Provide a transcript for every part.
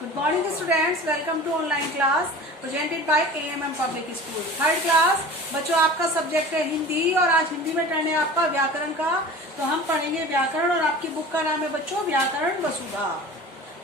Good morning students, welcome to online class presented by AMM Public School. Third class बच्चों, आपका subject है हिंदी और आज हिंदी में टर्न है आपका व्याकरण का। तो हम पढ़ेंगे व्याकरण और आपकी बुक का नाम है बच्चों व्याकरण वसुधा।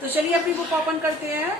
तो चलिए अपनी बुक ओपन करते हैं।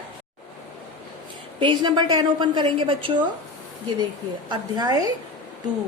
पेज नंबर 10 ओपन करेंगे बच्चों। ये देखिए अध्याय 2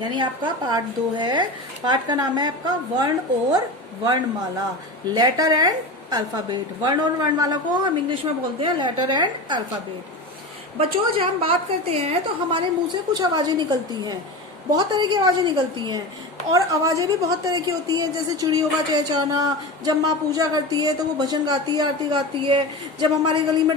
यानी आपका पार्ट 2 है। पार्ट का नाम है आपका वर्ण और वर्णमाला, लेटर एंड अल्फाबेट। वर्ण और वर्णमाला को हम इंग्लिश में बोलते हैं लेटर एंड अल्फाबेट। बच्चों जब हम बात करते हैं तो हमारे मुंह से कुछ आवाजें निकलती हैं, बहुत तरह की आवाजें निकलती हैं और आवाजें भी बहुत तरह की होती हैं। जैसे चिड़ियों का चहचहाना, जब माँ पूजा करती है तो वो भजन गाती है, आरती गाती है। जब हमारी गली में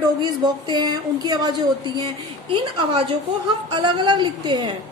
डॉगीज भौंकते हैं उनकी आवाजें होती हैं। इन आवाजों को हम अलग अलग लिखते हैं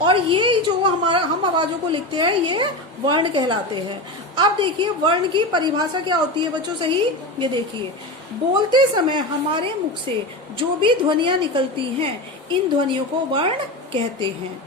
और ये जो हम आवाजों को लिखते हैं ये वर्ण कहलाते हैं। अब देखिए वर्ण की परिभाषा क्या होती है बच्चों, सही ये देखिए। बोलते समय हमारे मुख से जो भी ध्वनियां निकलती हैं इन ध्वनियों को वर्ण कहते हैं।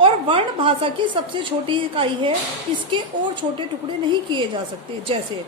और वर्ण भाषा की सबसे छोटी इकाई है, इसके और छोटे टुकड़े नहीं किए जा सकते। जैसे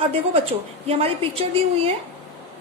अब देखो बच्चों, ये हमारी पिक्चर दी हुई है,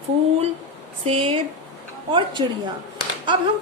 फूल, सेब और चिड़िया। अब हम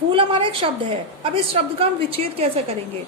फूल हमारा एक शब्द है। अब इस शब्द का हम विच्छेद कैसे करेंगे?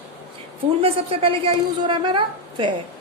फूल में सबसे पहले क्या यूज हो रहा है हमारा?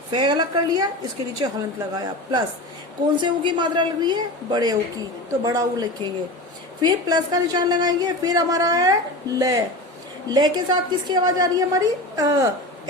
फे अलग कर लिया, इसके नीचे हलंत लगाया, प्लस कौन से ऊ की मात्रा लग रही है? बड़े ऊ की, तो बड़ा ऊ लिखेंगे। फिर प्लस का निशान लगाएंगे। फिर हमारा है ले के साथ किसकी आवाज आ रही है हमारी?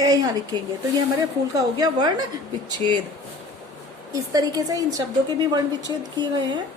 ए यहाँ लिखेंगे। तो ये हमारे फूल का हो गया वर्ण विच्छेद। इस तरीके से इन शब्दों के भी वर्ण विच्छेद किए गए हैं।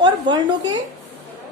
और वर्णों के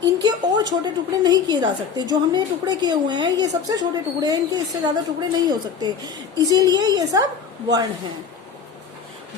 इनके और छोटे टुकड़े नहीं किए जा सकते। जो हमने टुकड़े किए हुए हैं ये सबसे छोटे टुकड़े हैं, इनके इससे ज्यादा टुकड़े नहीं हो सकते, इसीलिए ये सब वर्ण हैं।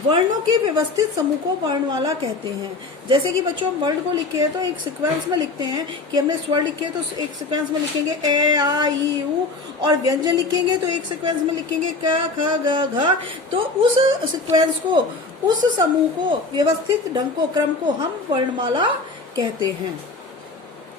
वर्णों के व्यवस्थित समूह को वर्णमाला कहते हैं। जैसे कि बच्चों हम वर्ण को लिखे हैं तो एक सीक्वेंस में लिखते हैं कि हमने स्वर लिखे तो एक सीक्वेंस में लिखेंगे ए आ ई उ, और व्यंजन लिखेंगे तो एक सीक्वेंस में लिखेंगे क ख ग घ। तो उस सीक्वेंस को, उस समूह को, व्यवस्थित ढंग को, क्रम को हम वर्णमाला कहते हैं।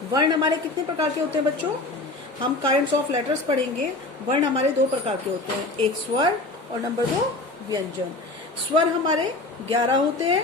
वर्ण हमारे कितने प्रकार के होते हैं बच्चों? हम काइंड्स ऑफ लेटर्स पढ़ेंगे। वर्ण हमारे 2 प्रकार के होते हैं, एक स्वर और नंबर 2 व्यंजन। स्वर हमारे 11 होते हैं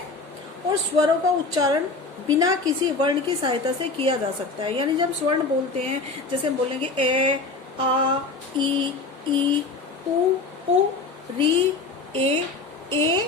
और स्वरों का उच्चारण बिना किसी वर्ण की सहायता से किया जा सकता है। यानी जब स्वर्ण बोलते हैं, जैसे हम बोलेंगे ए आ ई उ री ए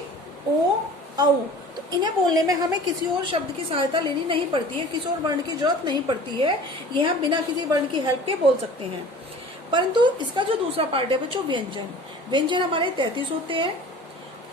ओ औ, तो इन्हें बोलने में हमें किसी और शब्द की सहायता लेनी नहीं पड़ती है, किसी और वर्ण की जरूरत नहीं पड़ती है। ये हम बिना किसी वर्ण की हेल्प के बोल सकते हैं। परंतु इसका जो दूसरा पार्ट है बच्चों व्यंजन हमारे 33 होते हैं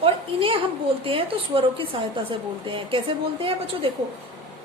और इन्हें हम बोलते हैं तो स्वरों की सहायता से बोलते हैं। कैसे बोलते हैं बच्चों? देखो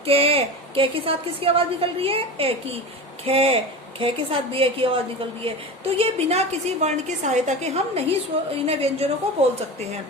कै के साथ किसकी आवाज निकल रही है? ए की। खे के साथ भी ए की आवाज निकल रही है। तो ये बिना किसी वर्ण की सहायता के हम नहीं इन्हें व्यंजनों को बोल सकते हैं।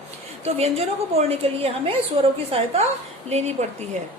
तो व्यंजनों को बोलने के लिए हमें स्वरों की सहायता लेनी पड़ती है।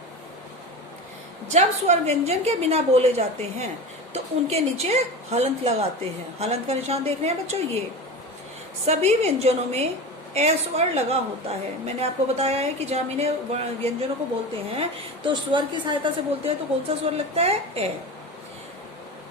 जब स्वर व्यंजन के बिना बोले जाते हैं तो उनके नीचे हलंत लगाते हैं। हलंत का निशान देख रहे हैं बच्चों, ये सभी व्यंजनों में ए स्वर लगा होता है। मैंने आपको बताया है कि जब हम इन्हें व्यंजनों को बोलते हैं तो स्वर की सहायता से बोलते हैं तो कौन सा स्वर लगता है? ए।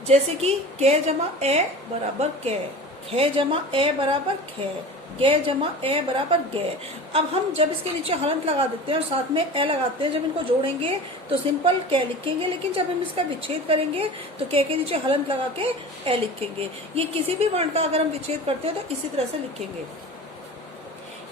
जैसे कि कै जमा ए बराबर कै, खे जमा ए बराबर खे, गे जमा ए बराबर गे। अब हम जब इसके नीचे हलंत लगा देते हैं और साथ में ए लगाते हैं, जब इनको जोड़ेंगे तो सिंपल कै लिखेंगे, लेकिन जब हम इसका विच्छेद करेंगे तो कै के नीचे हलंत लगा के ए लिखेंगे। ये किसी भी वर्ण का अगर हम विच्छेद करते हैं तो इसी तरह से लिखेंगे।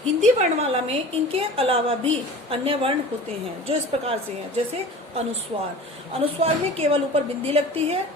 हिंदी वर्णमाला में इनके अलावा भी अन्य वर्ण होते हैं जो इस प्रकार से हैं। जैसे अनुस्वार में केवल ऊपर बिंदी लगती है।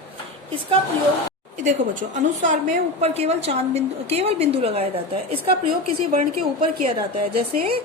इसका प्रयोग देखो बच्चों, अनुस्वार में ऊपर केवल बिंदु लगाया जाता है। इसका प्रयोग किसी वर्ण के ऊपर किया जाता है। जैसे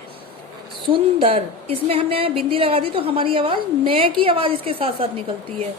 सुंदर, इसमें हमने बिंदी लगा दी तो हमारी आवाज न की आवाज इसके साथ साथ निकलती है।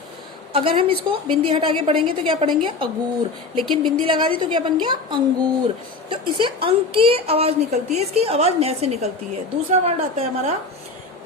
अगर हम इसको बिंदी हटा के पढ़ेंगे तो क्या पढ़ेंगे? अगूर, लेकिन बिंदी लगा दी तो क्या बन गया? अंगूर। तो इसे अंग की आवाज निकलती है, इसकी आवाज न से निकलती है। दूसरा वर्ड आता है हमारा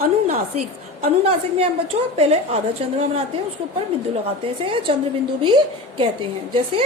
अनुनासिक। अनुनासिक में हम बच्चों पहले आधा चंद्रमा बनाते हैं, उसके ऊपर बिंदु लगाते हैं, इसे चंद्र बिंदु भी कहते हैं। जैसे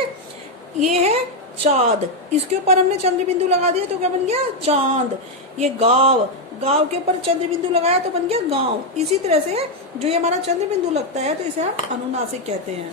ये है चाँद, इसके ऊपर हमने चंद्र बिंदु लगा दिया तो क्या बन गया? चांद। ये गांव के ऊपर चंद्र बिंदु लगाया तो बन गया गांव। इसी तरह से जो ये हमारा चंद्र बिंदु लगता है तो इसे हम अनुनासिक कहते हैं।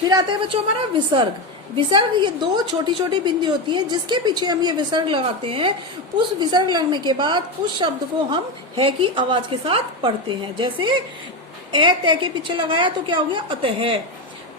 फिर आता है बच्चों हमारा विसर्ग। विसर्ग ये दो छोटी छोटी बिंदी होती है जिसके पीछे हम ये विसर्ग लगाते हैं। उस विसर्ग लगने के बाद उस शब्द को हम है की आवाज के साथ पढ़ते हैं। जैसे ए तय के पीछे लगाया तो क्या हो गया अतः,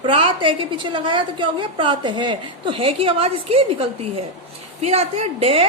प्रा तय के पीछे लगाया तो क्या हो गया प्रातः, तो है की आवाज इसकी निकलती है। फिर आते हैं डे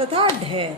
तथा ढ।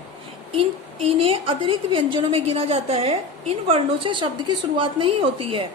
इन्हें अतिरिक्त व्यंजनों में गिना जाता है। इन वर्णों से शब्द की शुरुआत नहीं होती है।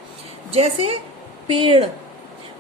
जैसे पेड़,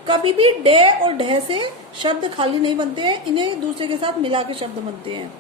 कभी भी डे और ढ से शब्द खाली नहीं बनते हैं, इन्हें दूसरे के साथ मिला के शब्द बनते हैं।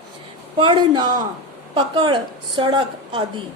पढ़ना, पकड़, सड़क आदि।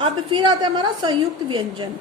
अब फिर आता है हमारा संयुक्त व्यंजन।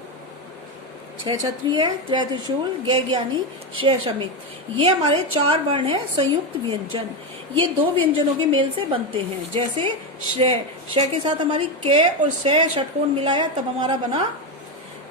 छह क्षत्रिय, त्रय त्रिशूल, गे ज्ञानी, शय श्रमिक, ये हमारे 4 वर्ण हैं संयुक्त व्यंजन। ये 2 व्यंजनों के मेल से बनते हैं। जैसे श्रेय, शय के साथ हमारी के और शय षटकोण मिलाया तब हमारा बना,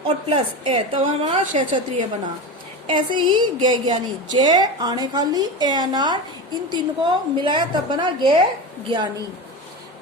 और प्लस ए तब हमारा शय क्षत्रिय बना। ऐसे ही गे ज्ञानी, जय आने खाली ए अनार, इन तीनों को मिलाया तब बना गे ज्ञानी।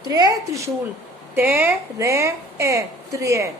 त्रय त्रिशूल, ते रे ए त्रय,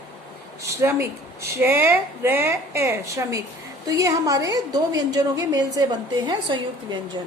श्रमिक, शय रे ए श्रमिक, तो ये हमारे 2 व्यंजनों के मेल से बनते हैं संयुक्त व्यंजन।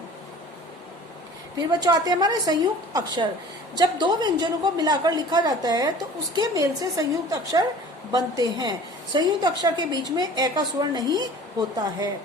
फिर बच्चों आते हैं हमारे संयुक्त अक्षर। जब 2 व्यंजनों को मिलाकर लिखा जाता है तो उसके मेल से संयुक्त अक्षर बनते हैं। संयुक्त अक्षर के बीच में ए का स्वर्ण नहीं होता है।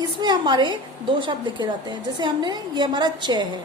इसमें हमारे 2 शब्द लिखे जाते हैं। जैसे हमने ये हमारा च है,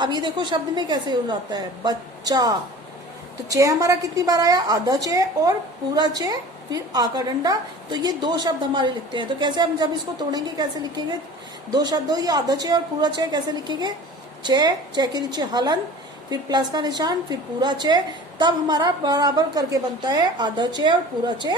अब ये देखो शब्द में कैसे हो जाता है बच्चा, तो च हमारा कितनी बार आया आधा च और पूरा च, फिर आ का डंडा, तो ये 2 शब्द हमारे लिखते हैं। तो कैसे हम जब इसको तोड़ेंगे कैसे लिखेंगे 2 शब्द, ये आधा च और पूरा च कैसे लिखेंगे, च के नीचे हलन, फिर प्लस का निशान, फिर पूरा च, तब हमारा बराबर करके बनता है आधा च और पूरा च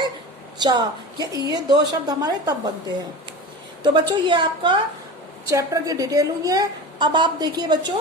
चा, ये 2 शब्द हमारे तब बनते हैं। तो बच्चों ये आपका चैप्टर की डिटेल हुई है। अब आप देखिए बच्चों,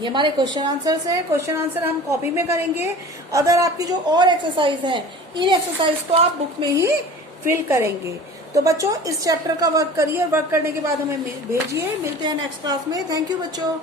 ये हमारे क्वेश्चन आंसर्स हैं। क्वेश्चन आंसर हम कॉपी में करेंगे। अदर आपकी जो और एक्सरसाइज हैं, इन एक्सरसाइज को आप बुक में ही फिल करेंगे। तो बच्चों इस चैप्टर का वर्क करिए, वर्क करने के बाद हमें भेजिए। मिलते हैं नेक्स्ट क्लास में। थैंक यू बच्चों।